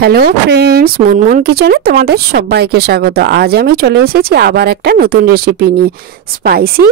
Hello friends, Munmun কিচেনে তোমাদের সবাইকে স্বাগত। আজ আমি চলে এসেছি আবার একটা নতুন রেসিপি নিয়ে, স্পাইসি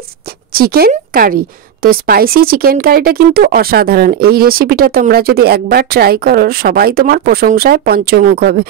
চিকেন কারি। তো স্পাইসি চিকেন কারিটা কিন্তু অসাধারণ। এই রেসিপিটা তোমরা যদি একবার ট্রাই করো, সবাই তোমার প্রশংসায় পঞ্চমুখ হবে।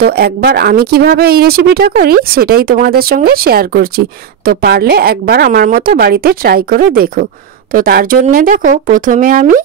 তো একবার আমি কিভাবে এই রেসিপিটা করি সেটাই তোমাদের সঙ্গে শেয়ার করছি। তো পারলে একবার আমার মতো বাড়িতে ট্রাই করে দেখো। তো তার জন্যে দেখো, প্রথমে আমি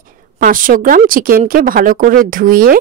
500 গ্রাম চিকেনকে ভালো করে ধুয়ে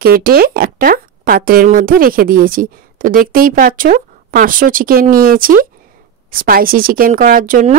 কেটে একটা পাত্রের মধ্যে রেখে দিয়েছি। তো দেখতেই পাচ্ছ 500 চিকেন নিয়েছি স্পাইসি চিকেন করার জন্য।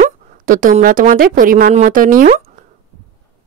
তো তোমরা তোমাদের পরিমাণ মতো নিও।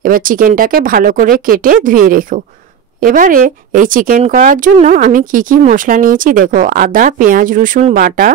এবার চিকেনটাকে ভালো করে কেটে ধুয়ে রেখো। এবারে এই চিকেন করার জন্য আমি কি মশলা নিয়েছি দেখো। আদা, পেঁয়াজ, রসুন বাটা,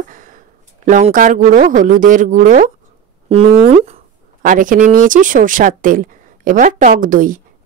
লঙ্কার গুঁড়ো, হলুদের গুঁড়ো, নুন, আর এখানে নিয়েছি সরষার তেল। এবার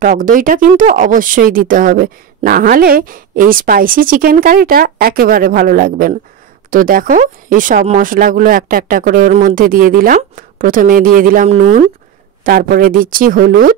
টক দইটা কিন্তু অবশ্যই দিতে হবে, না হলে এই স্পাইসি চিকেন কারিটা একেবারে ভালো লাগবে না। তো দেখো, এই সব মশলাগুলো একটা একটা করে ওর মধ্যে দিয়ে দিলাম। প্রথমে দিয়ে দিলাম নুন, তারপরে দিচ্ছি হলুদ,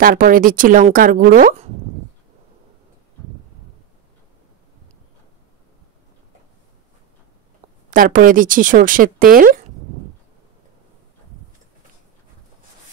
তারপরে দিচ্ছি লঙ্কার গুঁড়ো, তারপরে দিচ্ছি সরষের তেল।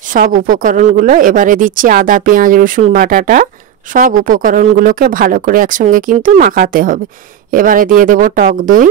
সব উপকরণগুলো এবারে দিচ্ছি আদা, পেঁয়াজ, রসুন বাটাটা। সব উপকরণগুলোকে ভালো করে একসঙ্গে কিন্তু মাখাতে হবে। এবারে দিয়ে দেব টক দই।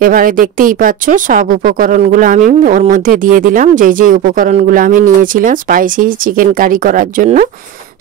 এবারে দেখতেই পাচ্ছ সব উপকরণগুলো আমি ওর মধ্যে দিয়ে দিলাম। যেই উপকরণগুলো আমি নিয়েছিলাম স্পাইসি চিকেন কারি করার জন্য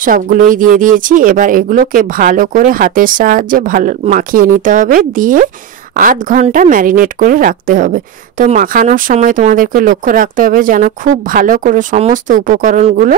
সবগুলোই দিয়ে দিয়েছি। এবার এগুলোকে ভালো করে হাতের সাহায্যে ভালো মাখিয়ে নিতে হবে, দিয়ে আধ ঘন্টা ম্যারিনেট করে রাখতে হবে। তো মাখানোর সময় তোমাদেরকে লক্ষ্য রাখতে হবে যেন খুব ভালো করে সমস্ত উপকরণগুলো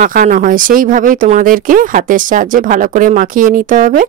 মাখানো হয়, সেইভাবেই তোমাদেরকে হাতের সাহায্যে ভালো করে মাখিয়ে নিতে হবে।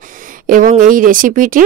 এবং এই রেসিপিটি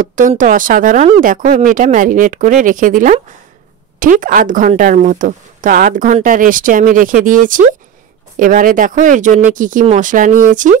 অত্যন্ত অসাধারণ। দেখো, আমি এটা ম্যারিনেট করে রেখে দিলাম ঠিক আধ ঘন্টার মতো। তো আধ ঘন্টা রেস্টে আমি রেখে দিয়েছি। এবারে দেখো এর জন্য কি মশলা নিয়েছি।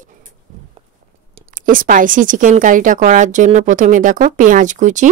এই স্পাইসি চিকেন কারিটা করার জন্য প্রথমে দেখো পেঁয়াজ কুচি,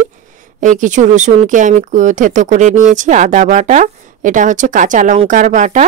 এই কিছু রসুনকে আমি থেতো করে নিয়েছি, আদা বাটা, এটা হচ্ছে কাঁচা লঙ্কার বাটা,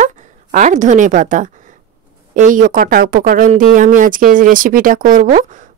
আর ধনে পাতা। এই কটা উপকরণ দিয়ে আমি আজকে রেসিপিটা করব।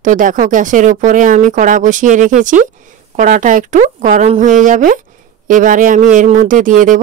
তো দেখো, গ্যাসের ওপরে আমি কড়া বসিয়ে রেখেছি। কড়াটা একটু গরম হয়ে যাবে। এবারে আমি এর মধ্যে দিয়ে দেব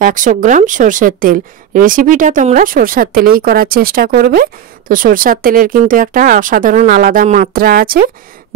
100 গ্রাম সরষের তেল। রেসিপিটা তোমরা সরষের তেলেই করার চেষ্টা করবে। তো সরষের তেলের কিন্তু একটা অসাধারণ আলাদা মাত্রা আছে,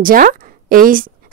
যা এই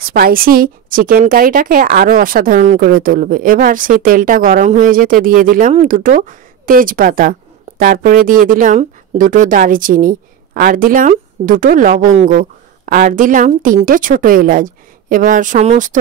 স্পাইসি চিকেন কারিটাকে আরও অসাধারণ করে তুলবে। এবার সেই তেলটা গরম হয়ে যেতে দিয়ে দিলাম 2টো তেজপাতা, তারপরে দিয়ে দিলাম 2টো দারচিনি, আর দিলাম 2টো লবঙ্গ, আর দিলাম 3টে ছোটো এলাচ। এবার সমস্ত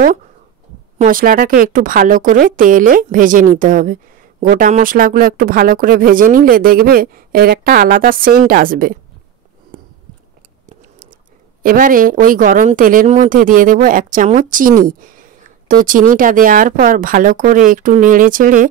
মশলাটাকে একটু ভালো করে তেলে ভেজে নিতে হবে। গোটা মশলাগুলো একটু ভালো করে ভেজে নিলে দেখবে এর একটা আলাদা সেন্ট আসবে। এবারে ওই গরম তেলের মধ্যে দিয়ে দেব 1 চামচ চিনি। তো চিনিটা দেওয়ার পর ভালো করে একটু নেড়ে চেড়ে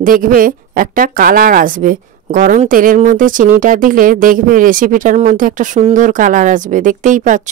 দেখবে একটা কালার আসবে। গরম তেলের মধ্যে চিনিটা দিলে দেখবে রেসিপিটার মধ্যে একটা সুন্দর কালার আসবে। দেখতেই পাচ্ছ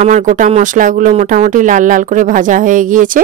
আমার গোটা মশলাগুলো মোটামুটি লাল লাল করে ভাজা হয়ে গিয়েছে।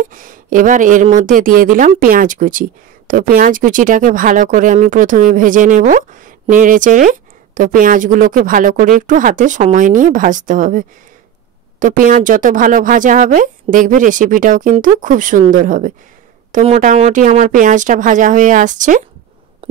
এবার এর মধ্যে দিয়ে দিলাম পেঁয়াজ কুচি। তো পেঁয়াজ কুচিটাকে ভালো করে আমি প্রথমে ভেজে নেব নেড়ে চেড়ে। তো পেঁয়াজগুলোকে ভালো করে একটু হাতে সময় নিয়ে ভাজতে হবে। তো পেঁয়াজ যত ভালো ভাজা হবে দেখবে রেসিপিটাও কিন্তু খুব সুন্দর হবে। তো মোটামুটি আমার পেঁয়াজটা ভাজা হয়ে আসছে।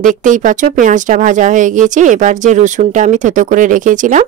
দেখতেই পাচ্ছ পেঁয়াজটা ভাজা হয়ে গিয়েছে। এবার যে রসুনটা আমি থেতো করে রেখেছিলাম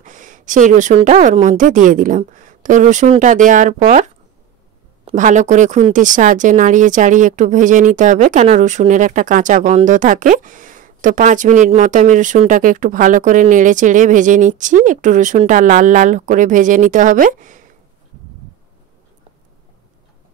সেই রসুনটা ওর মধ্যে দিয়ে দিলাম। তো রসুনটা দেওয়ার পর ভালো করে খুন্তির সাহায্যে নাড়িয়ে চাড়িয়ে একটু ভেজে নিতে হবে, কেন রসুনের একটা কাঁচা গন্ধ থাকে। তো 5 মিনিট মতো আমি রসুনটাকে একটু ভালো করে নেড়ে চেড়ে ভেজে নিচ্ছি। একটু রসুনটা লাল লাল করে ভেজে নিতে হবে।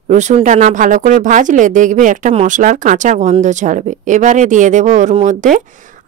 রসুনটা না ভালো করে ভাজলে দেখবে একটা মশলার কাঁচা গন্ধ ছাড়বে। এবারে দিয়ে দেব ওর মধ্যে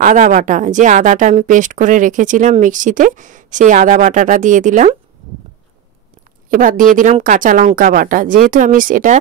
আদা বাটা। যে আদাটা আমি পেস্ট করে রেখেছিলাম মিক্সিতে, সেই আদা বাটাটা দিয়ে দিলাম। এবার দিয়ে দিলাম কাঁচা লঙ্কা বাটা। যেহেতু আমি এটা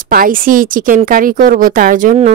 স্পাইসি চিকেন কারি করব, তার জন্য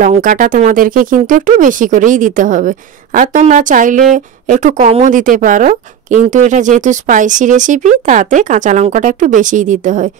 লঙ্কাটা তোমাদেরকে কিন্তু একটু বেশি করেই দিতে হবে। আর তোমরা চাইলে একটু কমও দিতে পারো, কিন্তু এটা যেহেতু স্পাইসি রেসিপি তাতে কাঁচা লঙ্কাটা একটু বেশিই দিতে হয়।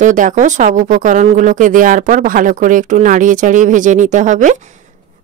তো দেখো সব উপকরণগুলোকে দেওয়ার পর ভালো করে একটু নাড়িয়ে চাড়িয়ে ভেজে নিতে হবে।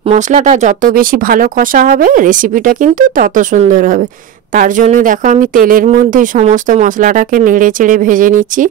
মশলাটা যত বেশি ভালো কষা হবে রেসিপিটা কিন্তু তত সুন্দর হবে। তার জন্য দেখো আমি তেলের মধ্যে সমস্ত মশলাটাকে নেড়ে চেড়ে ভেজে নিচ্ছি।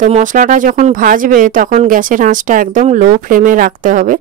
তো মশলাটা যখন ভাজবে তখন গ্যাসের আঁচটা একদম লো ফ্লেমে রাখতে হবে।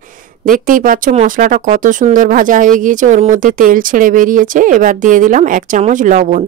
দেখতেই পাচ্ছ মশলাটা কত সুন্দর ভাজা হয়ে গিয়েছে, ওর মধ্যে তেল ছেড়ে বেরিয়েছে। এবার দিয়ে দিলাম 1 চামচ লবণ,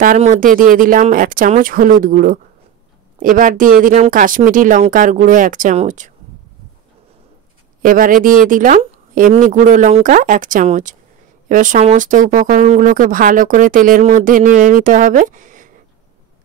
তার মধ্যে দিয়ে দিলাম 1 চামচ হলুদ গুঁড়ো, এবার দিয়ে দিলাম কাশ্মীরি লঙ্কার গুঁড়ো 1 চামচ, এবারে দিয়ে দিলাম এমনি গুঁড়ো লঙ্কা 1 চামচ। এবার সমস্ত উপকরণগুলোকে ভালো করে তেলের মধ্যে নেড়ে নিতে হবে।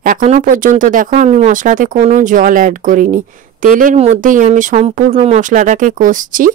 এখনো পর্যন্ত দেখো আমি মশলাতে কোনো জল অ্যাড করিনি, তেলের মধ্যেই আমি সম্পূর্ণ মশলাটাকে কষছি।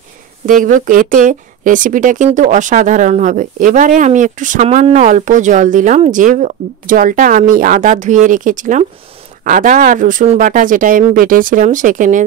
দেখবে এতে রেসিপিটা কিন্তু অসাধারণ হবে। এবারে আমি একটু সামান্য অল্প জল দিলাম, যে জলটা আমি আদা ধুয়ে রেখেছিলাম, আদা আর রসুন বাটা যেটা আমি বেটেছিলাম সেখানে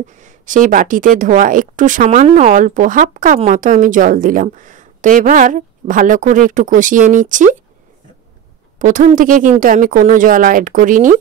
সেই বাটিতে ধোয়া একটু সামান্য অল্প হাফ কাপ মতো আমি জল দিলাম। তো এবার ভালো করে একটু কষিয়ে নিচ্ছি। প্রথম থেকে কিন্তু আমি কোনো জল অ্যাড করিনি,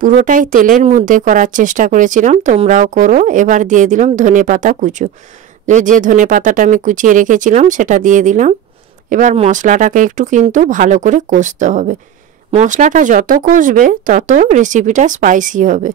পুরোটাই তেলের মধ্যে করার চেষ্টা করেছিলাম, তোমরাও করো। এবার দিয়ে দিলাম ধনেপাতা কুচো, যে ধনেপাতাটা আমি কুচিয়ে রেখেছিলাম সেটা দিয়ে দিলাম। এবার মশলাটাকে একটু কিন্তু ভালো করে কষতে হবে। মশলাটা যত কষবে তত রেসিপিটা স্পাইসি হবে।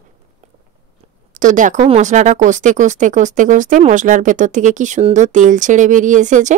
তো দেখো মশলাটা কষতে কষতে কষতে কষতে মশলার ভেতর থেকে কি সুন্দর তেল ছেড়ে বেরিয়ে এসেছে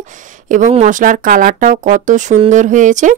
এবং মশলার কালারটাও কত সুন্দর হয়েছে।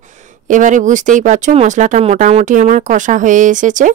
এবারে বুঝতেই পারছো মশলাটা মোটামুটি আমার কষা হয়ে এসেছে।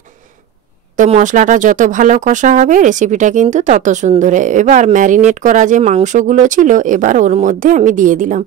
তো মশলাটা যত ভালো কষা হবে রেসিপিটা কিন্তু তত সুন্দর হয়। এবার ম্যারিনেট করা যে মাংসগুলো ছিল এবার ওর মধ্যে আমি দিয়ে দিলাম।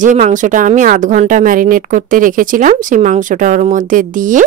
যে মাংসটা আমি আধ ঘন্টা ম্যারিনেট করতে রেখেছিলাম সেই মাংসটা ওর মধ্যে দিয়ে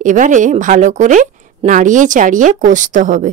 এবারে ভালো করে নাড়িয়ে চাড়িয়ে কষতে হবে।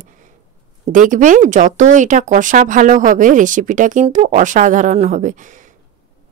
দেখবে যত এটা কষা ভালো হবে রেসিপিটা কিন্তু অসাধারণ হবে।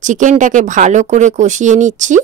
চিকেনটাকে ভালো করে কষিয়ে নিচ্ছি।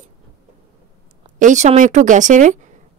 এই সময় একটু গ্যাসের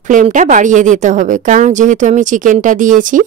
ফ্লেমটা বাড়িয়ে দিতে হবে, কারণ যেহেতু আমি চিকেনটা দিয়েছি,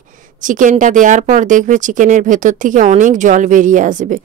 চিকেনটা দেওয়ার পর দেখবে চিকেনের ভেতর থেকে অনেক জল বেরিয়ে আসবে।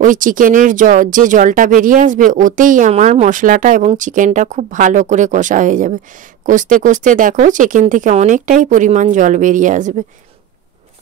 ওই চিকেনের যে জলটা বেরিয়ে আসবে ওতেই আমার মশলাটা এবং চিকেনটা খুব ভালো করে কষা হয়ে যাবে। কষতে কষতে দেখো চিকেন থেকে অনেকটাই পরিমাণ জল বেরিয়ে আসবে।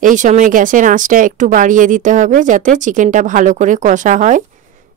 এই সময় গ্যাসের আঁচটা একটু বাড়িয়ে দিতে হবে যাতে চিকেনটা ভালো করে কষা হয়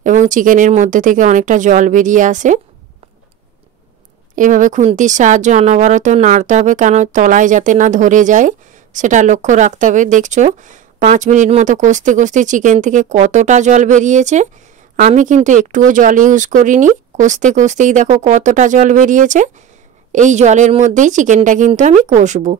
এবং চিকেনের মধ্যে থেকে অনেকটা জল বেরিয়ে আসে। এভাবে খুন্তির সাহায্যে অনবরত নাড়তে হবে, কারণ তলায় যাতে না ধরে যায় সেটা লক্ষ্য রাখতে হবে। দেখছো 5 মিনিট মতো কষতে কষতে চিকেন থেকে কতটা জল বেরিয়েছে। আমি কিন্তু একটুও জল ইউজ করিনি, কষতে কষতেই দেখো কতটা জল বেরিয়েছে। এই জলের মধ্যেই চিকেনটা কিন্তু আমি কষবো।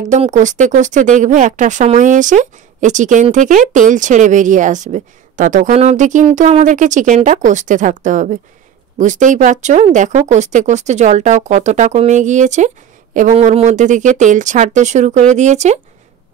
একদম কষতে কষতে দেখবে একটা সময় এসে এই চিকেন থেকে তেল ছেড়ে বেরিয়ে আসবে। ততক্ষণ অবধি কিন্তু আমাদেরকে চিকেনটা কষতে থাকতে হবে। বুঝতেই পারছো দেখো কষতে কষতে জলটাও কতটা কমে গিয়েছে এবং ওর মধ্যে থেকে তেল ছাড়তে শুরু করে দিয়েছে।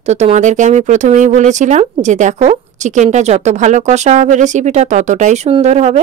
তো তোমাদেরকে আমি প্রথমেই বলেছিলাম যে দেখো চিকেনটা যত ভালো কষা হবে রেসিপিটা ততটাই সুন্দর হবে।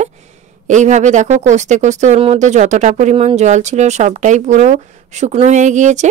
এইভাবে দেখো কষতে কষতে ওর মধ্যে যতটা পরিমাণ জল ছিল সবটাই পুরো শুকনো হয়ে গিয়েছে,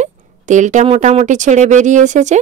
তেলটা মোটামুটি ছেড়ে বেরিয়ে এসেছে।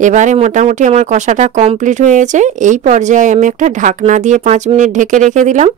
এবারে মোটামুটি আমার কষাটা কমপ্লিট হয়েছে। এই পর্যায়ে আমি একটা ঢাকনা দিয়ে 5 মিনিট ঢেকে রেখে দিলাম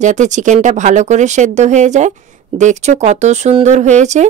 যাতে চিকেনটা ভালো করে সেদ্ধ হয়ে যায়। দেখছো কত সুন্দর হয়েছে,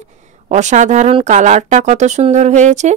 অসাধারণ কালারটা কত সুন্দর হয়েছে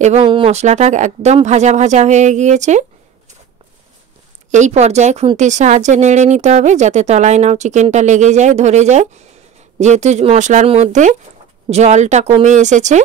এবং মশলাটা একদম ভাজা ভাজা হয়ে গিয়েছে। এই পর্যায়ে খুন্তির সাহায্যে নেড়ে নিতে হবে যাতে তলায় নাও চিকেনটা লেগে যায়, ধরে যায়। যেহেতু মশলার মধ্যে জলটা কমে এসেছে,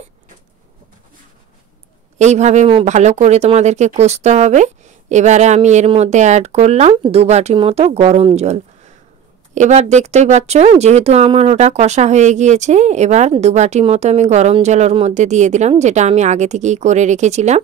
এইভাবে ভালো করে তোমাদেরকে কষতে হবে। এবারে আমি এর মধ্যে অ্যাড করলাম 2 বাটি মতো গরম জল। এবার দেখতেই পাচ্ছ যেহেতু আমার ওটা কষা হয়ে গিয়েছে, এবার 2 বাটি মতো আমি গরম জল ওর মধ্যে দিয়ে দিলাম, যেটা আমি আগে থেকেই করে রেখেছিলাম।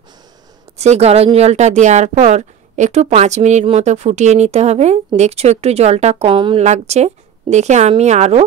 সেই গরম জলটা দেওয়ার পর একটু 5 মিনিট মতো ফুটিয়ে নিতে হবে। দেখছো একটু জলটা কম লাগছে দেখে আমি আরও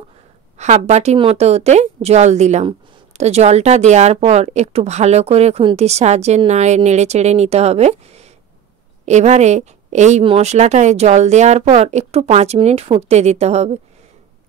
হাফ বাটি মতো ওতে জল দিলাম। তো জলটা দেওয়ার পর একটু ভালো করে খুন্তির সাহায্যে নেড়ে চেড়ে নিতে হবে। এবারে এই মশলাটায় জল দেওয়ার পর একটু 5 মিনিট ফুটতে দিতে হবে।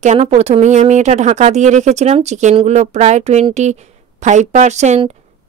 কেন প্রথমেই আমি এটা ঢাকা দিয়ে রেখেছিলাম, চিকেনগুলো প্রায় 25%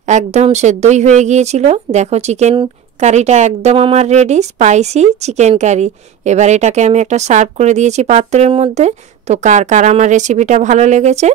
একদম সেদ্ধই হয়ে গিয়েছিল। দেখো চিকেন কারিটা একদম আমার রেডি, স্পাইসি চিকেন কারি। এবার এটাকে আমি একটা সার্ভ করে দিয়েছি পাত্রের মধ্যে। তো কার কার আমার রেসিপিটা ভালো লেগেছে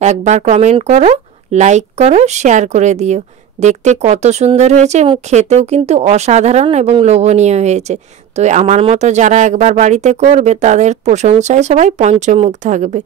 একবার কমেন্ট করো, লাইক করো, শেয়ার করে দিও। দেখতে কত সুন্দর হয়েছে এবং খেতেও কিন্তু অসাধারণ এবং লোভনীয় হয়েছে। তো আমার মতো যারা একবার বাড়িতে করবে তাদের প্রশংসায় সবাই পঞ্চমুখ থাকবে।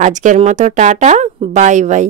আজকের মতো টাটা, বাই বাই।